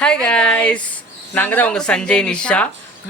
Hi guys, நாங்க தான் உங்க Sanjay Nisha.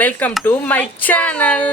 Welcome to my channel.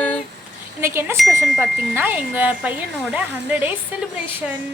இன்னைக்கு என்ன ஸ்பெஷல் பார்த்தீங்கன்னா எங்க பையனோட 100 days செலிப்ரேஷன்.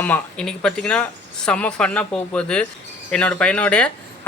ஆமா, இன்னைக்கு பார்த்தீங்கன்னா செம்ம ஃபன்னா போக போகுது. என்னோட பையனோட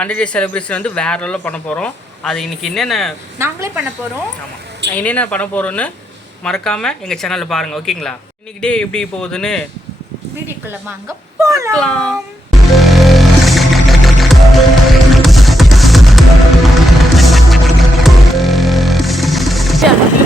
100 days செலிப்ரேஷன் வந்து வேற லெவலில் பண்ண போகிறோம். அது இன்னைக்கு என்னென்ன நாங்களே பண்ண போகிறோம். ஆமாம், என்னென்ன பண்ண போகிறோன்னு மறக்காமல் எங்கள் சேனலில் பாருங்கள், ஓகேங்களா? இன்னைக்கு டே எப்படி போகுதுன்னு வீடியோக்குள்ள வாங்க போகலாம்.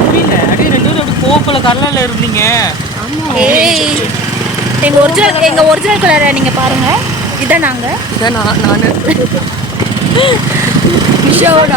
புரியல, அப்படியே 2 பேரும் அப்படி கோப்பல கலரில் இருந்தீங்க. எங்க ஒரிஜினல் கலரை நீங்க பாருங்க. இதான் நான் நிஷாவோட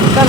அக்கா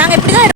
நாங்க இப்படிதான்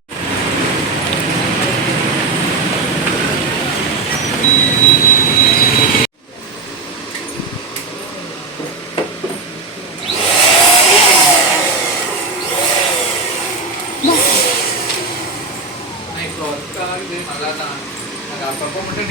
அப்பப்போ மட்டும்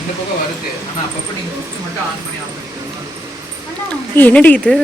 இந்த பக்கம் வருது, ஆனால் அப்பப்போ நீங்கள் சுவிட்ச் மட்டும் ஆன் பண்ணி என்னடி இது?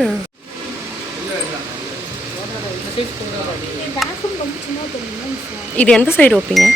இது எந்த சைடு வைப்பீங்க?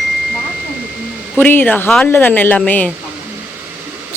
புரியுதா? ஹாலில் தானே எல்லாமே.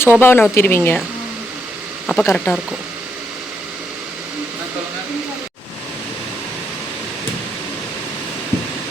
சோபாவை நவுத்திடுவீங்க, அப்போ கரெக்டாக இருக்கும்.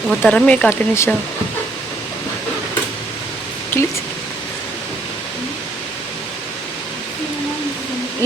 உங்கள் திறமையை காட்டு நிஷா. கிழிச்சு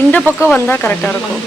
இந்த பக்கம் வந்தால் கரெக்டாக இருக்கும்.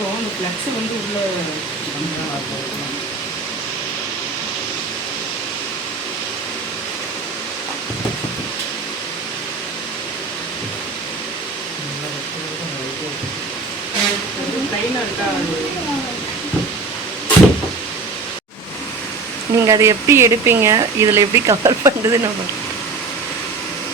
நீங்கள் அதை எப்படி எடுப்பீங்க, இதில் எப்படி கவர் பண்ணுறது நம்ம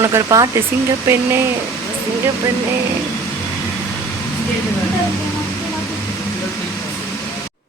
உனக்கு ஒரு பாட்டு, சிங்கப்பெண்ணே சிங்கப்பெண்ணே.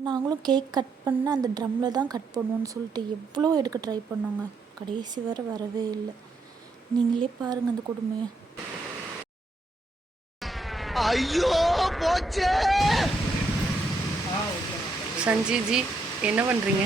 நாங்களும் கேக் கட் பண்ண அந்த ட்ரம்மில் தான் கட் பண்ணுவோன்னு சொல்லிட்டு எவ்வளோ எடுக்க ட்ரை பண்ணோங்க. கடைசி வரை வரவே இல்லை. நீங்களே பாருங்க அந்த கொடுமையை. ஐயோ போச்சே. சஞ்சய்ஜி என்ன பண்ணுறீங்க?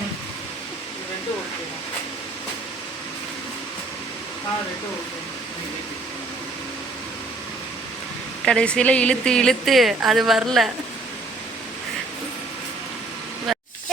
கடைசியில் இழுத்து இழுத்து அது வரல.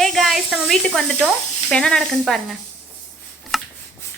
ஏ காய்ஸ், நம்ம வீட்டுக்கு வந்துட்டோம். இப்போ என்ன நடக்குன்னு பாருங்க.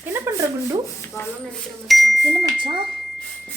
என்ன பண்ற குண்டு? பலூன் அடிக்கிற மச்சான். என்ன மச்சான்?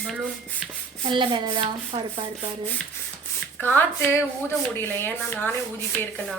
பலூன். நல்ல வேலை தான். பாரு பாரு பாரு. காற்று ஊத முடியல, ஏன்னா நானே ஊதிட்டே இருக்கேனா.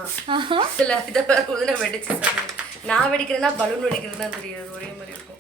இல்லை இதை ஊதுன வெடிச்சு சாப்பிடுவேன். நான் வெடிக்கிறேன்னா பலூன் வெடிக்கிறதுனா தெரியாது, ஒரே மாதிரி இருக்கும்.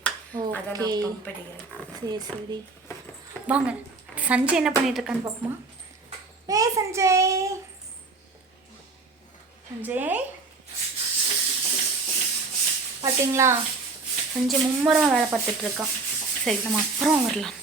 அதான் நான் பம்ப் அடிக்கிறேன். சரி சரி வாங்க. சஞ்சய் என்ன பண்ணிட்டு இருக்கான்னு பார்ப்போமா? சஞ்சய் சஞ்சய் பார்த்தீங்களா? சஞ்சய் மும்முரமாக வேலை பார்த்துட்டு இருக்கான். சரி, நம்ம அப்புறம் வரலாம்.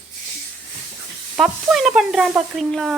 பப்பு என்ன பண்ணுறான் பார்க்குறீங்களா?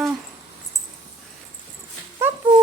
பப்பு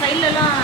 சைட்லலாம்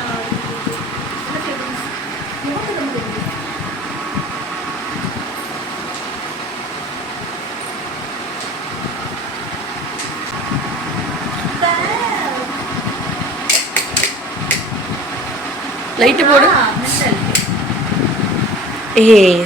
லைட்டு போடு.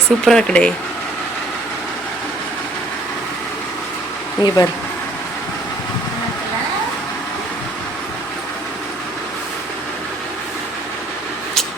சூப்பராக இருக்குடே. இங்கே பாரு.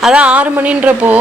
அதான் 6 மணின்றப்போ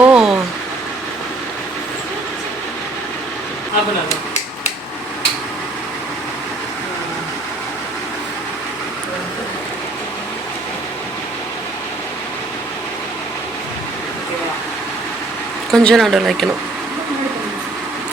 கொஞ்சம் நடுவில் வைக்கணும்,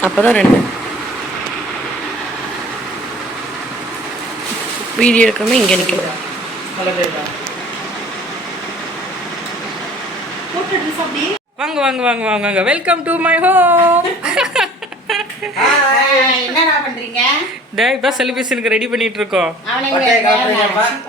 அப்போதான் 2 வீடியோ எடுக்கணுமே. இங்கே நிற்கணும். வாங்க வாங்க வாங்க வாங்க வாங்க. Welcome to my home. என்னடா பண்றீங்க? டே இப்போ செலிப்ரேஷனுக்கு ரெடி பண்ணிட்டு இருக்கோம்.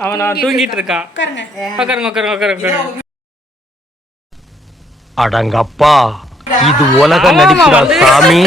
அவனா தூங்கிட்டு இருக்கான். உட்காருங்க உட்காருங்க உட்காருங்க. அடங்கப்பா இது உலக நடிப்புடா சாமி.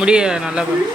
முடிய நல்லா பண்ணு.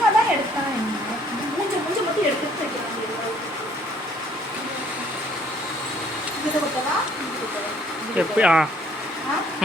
எப்படி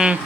ம்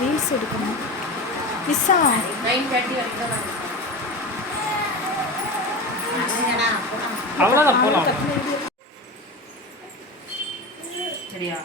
ரீல்ஸ் எடுக்கணும் மிஸ்ஸா 9:30 வரைக்கும் தான் அவ்வளோதான் போகலாம். சரியா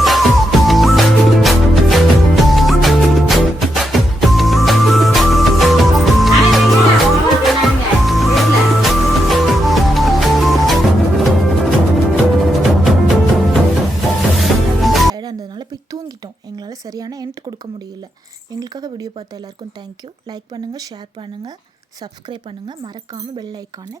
தூங்கிட்டோம். எங்களால் சரியான எண்ட் கொடுக்க முடியல. எங்களுக்காக வீடியோ பார்த்த எல்லாருக்கும் தேங்க்யூ. லைக் பண்ணுங்கள், ஷேர் பண்ணுங்கள், சப்ஸ்கிரைப் பண்ணுங்கள், மறக்காமல் பெல் ஐக்கானை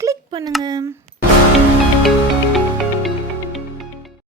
கிளிக் பண்ணுங்கள்.